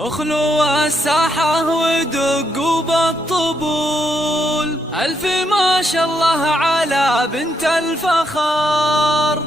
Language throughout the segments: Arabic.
اخلوا الساحة ودقوا بالطبول، ألف ما شاء الله على بنت الفخر،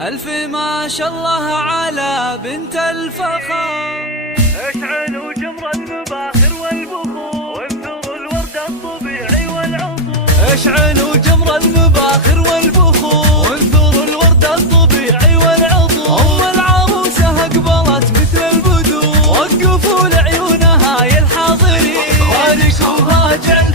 ألف ما شاء الله على بنت الفخر. اشعلوا جمر المباخر والبخور، وانثروا الورد الطبيعي والعطور. اشعلوا جمر المباخر والبخور، وانثروا الورد الطبيعي والعطور. أم العروسة أقبلت مثل البدور، وقفوا لعيونها يا الحاضرين، باركوها جعل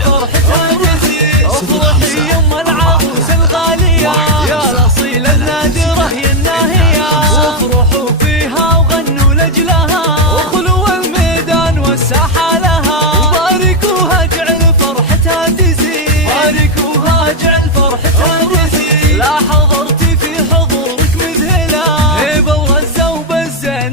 فرحتها جزيل. افرحي يم العروس الغالية يا الأصيلة النادرة يا الناهية، وافرحوا فيها وغنوا لأجلها، وخلوا الميدان والساحة لها، وباركوها جعل فرحتها تزيد، باركوها جعل فرحتها تزيد. لا حضرتي في حضورك مذهلة، هيبة ورزة وبالزين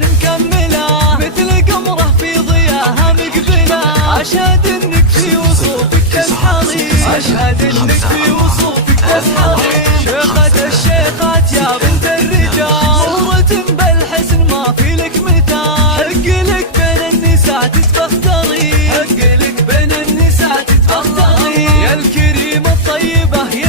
مكملة، مثل قمرة في ضياها مقبلة. أشهد انك في وصوفك تسحري، أشهد انك في وصوفك تسحري. شيخة الشيخات يا بنت الرجال، صورة بالحسن ما في لك مثال، حق لك بين النساء تتفختري، حق لك بين النساء تتفختري. يا الكريمة الطيبة يا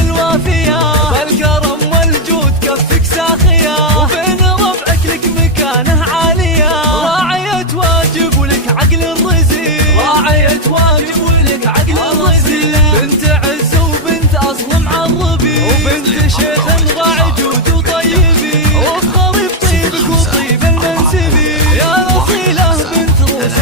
الوافية، بالكرم والجود كفك ساخية، وبين ربعك لك مكانه عالية. راعية واجب ولك عقل الرزيل، راعية واجب ولك عقل الرزيل. بنت عز وبنت أصل معربي، وبنت شيخ راعي جود وطيبي، وبخريب طيبك وطيب المنسبي. يا الأصيلة بنت روس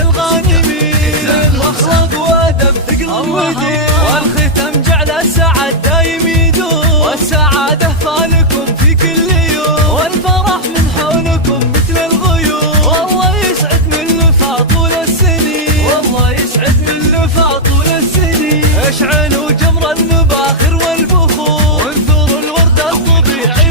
الغانمي، زين مخلق وأدب ثقل ودين، والختم جعل السعد دايم يدوم، والسعادة فالكم في كل يوم، والفرح من حولكم مثل الغيوم. والله يسعد من لفا طول السنين، والله يسعد من لفا طول السنين. اشعلوا جمر المباخر والبخور، وانثروا الورد الطبيعي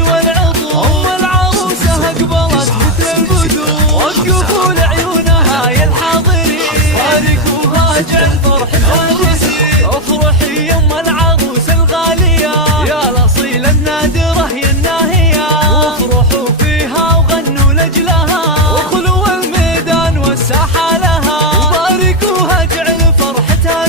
والعطور. أم العروسة أقبلت مثل البدور، وقفوا لعيونها يا الحاضرين، باركوها جعل فرحتها جزيل. افرحي يم العروس الغالية يا الأصيلة النادرة يا الناهية، وافرحوا فيها وغنوا لأجلها، وخلوا الميدان والساحة لها، وباركوها جعل فرحتها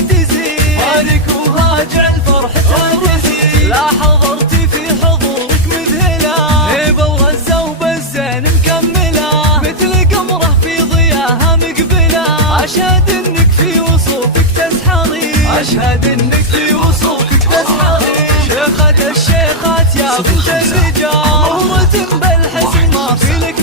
تزيد، باركوها جعل فرحتها تزيد. لا حضرتي في حضورك مذهلة، هيبة ورزة وبالزين مكملة، مثل قمرة في ضياها مقبلة. أشهد انك في وصوفك تسحري، أشهد انك في وصوفك تسحري. شيخة الشيخات يا بنت الرجال، صورة بالحسن ما في لك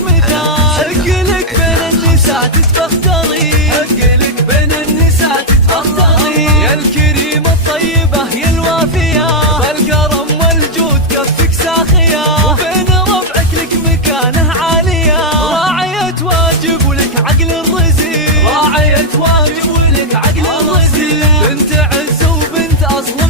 مثال، حق لك بين النساء تتفختري، حق لك بين النساء تتفختري. يا الكريمة الطيبة يا الوافية، بالكرم والجود كفك ساخية، وبين ربعك لك مكانه عالية. راعية واجب ولك عقل الرزيل، راعية واجب ولك عقل الرزيل. بنت عز وبنت أصل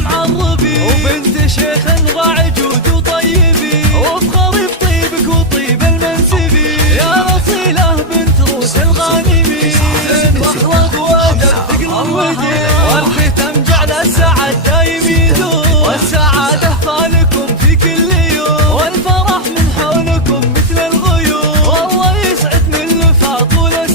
معربي، وبنت شيخ راعي جود